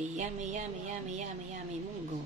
Yummy, yummy, yummy, yummy, yummy munggo.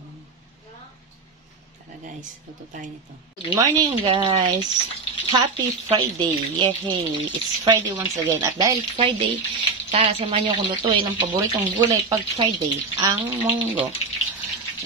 Tara guys, luto tayo nito. Good morning guys! Happy Friday! Yehey! It's Friday once again. At dahil Friday, samahan niyo akong lutuin ang paboritong gulay pag Friday, ang munggo.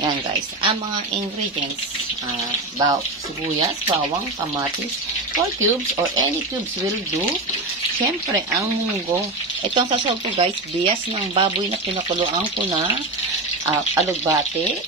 Yan guys, ang mga ingredients, sibuyas, bawang, kamatis, 4 cubes or any cubes will do. Siyempre, ang munggo. Ito ang sasawag ko guys, bias ng baboy na pinakuluan ko na alugbate,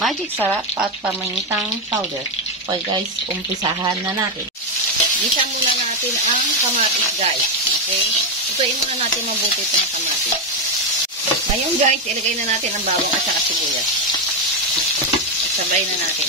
magic sarap at pamintang powder. Okay guys, umpisahan na natin. Gisa muna natin ang kamatis guys. Okay? Ituin muna natin mabuti itong kamatis. Ngayon guys, ilagay na natin ang bawang at saka sibuyas. Sabay na natin.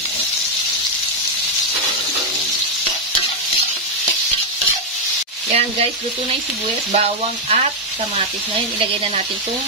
Yan guys, luto na yung sibuyas, bawang at kamatis. Ngayon, ilagay na natin itong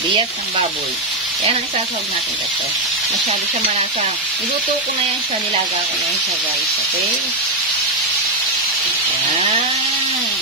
bias ng baboy. Yan ang isasawag natin guys. Masyado siya malasa. Niluto ko na yan siya, nilaga ko na yan siya guys. Okay? Yan.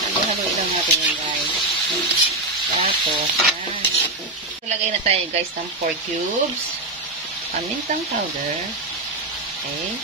Halo-haloin lang natin yan guys. Tapos, yan. Ilagay na tayo guys ng 4 cubes. Pamintang powder. Okay?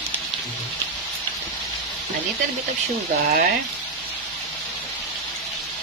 A little bit of sugar,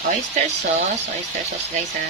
oyster sauce guys ha.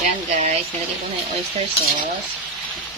Yan guys, nilagay ko na yung oyster sauce.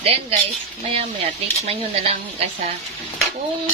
Then guys, maya-maya, tikman nyo na lang guys ha. Kung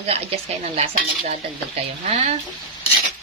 mag-a-adjust kayo ng lasa, magdadagdag kayo ha.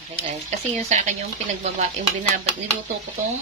Okay guys, kasi yun sa akin yung niluto ko tong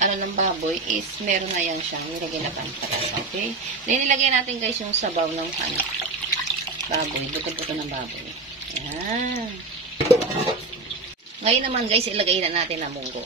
ng baboy is meron na yan siyang nilagay na pantatas. Okay? Then nilagay natin guys yung sabaw ng baboy, buto-buto ng baboy. Ayan. Ngayon naman guys, ilagay na natin ang munggo.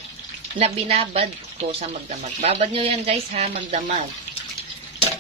Na binabad ko sa magdamag. Babad nyo yan guys ha, magdamag.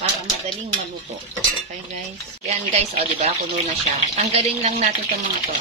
Para madaling maluto. Okay guys. Yan guys, o diba, kuno na siya. Tanggalin lang natin itong mga to.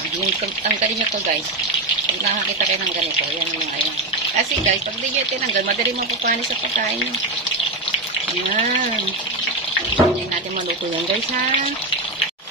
Tanggalin nyo to guys. Pag nakakita kayo ng ganito, yan ang mga ayan. Kasi guys, pag di nyo tinanggal, madali mapupanis sa pagkain nyo. Yan. Hindi natin maluto yan guys ha.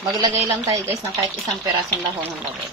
Maglagay lang tayo guys ng kahit isang perasong lahon ng baboy.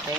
Okay.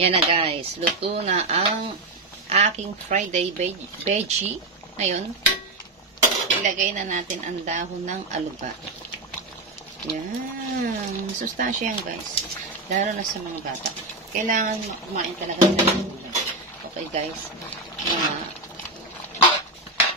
Yan na guys. Luto na ang aking Friday veggie. Ngayon, ilagay na natin ang dahon ng alugbate. Yan. Sustansya yan guys. Lalo na sa mga bata. Kailangan kumain talaga ng gulay. Okay guys.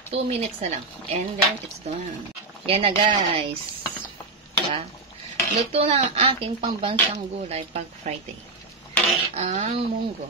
2 minutes na lang. And then, it's done. Yan na guys. Luto na ang aking pambansang gulay pag Friday. Ang munggo.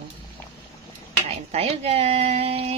Kain tayo guys!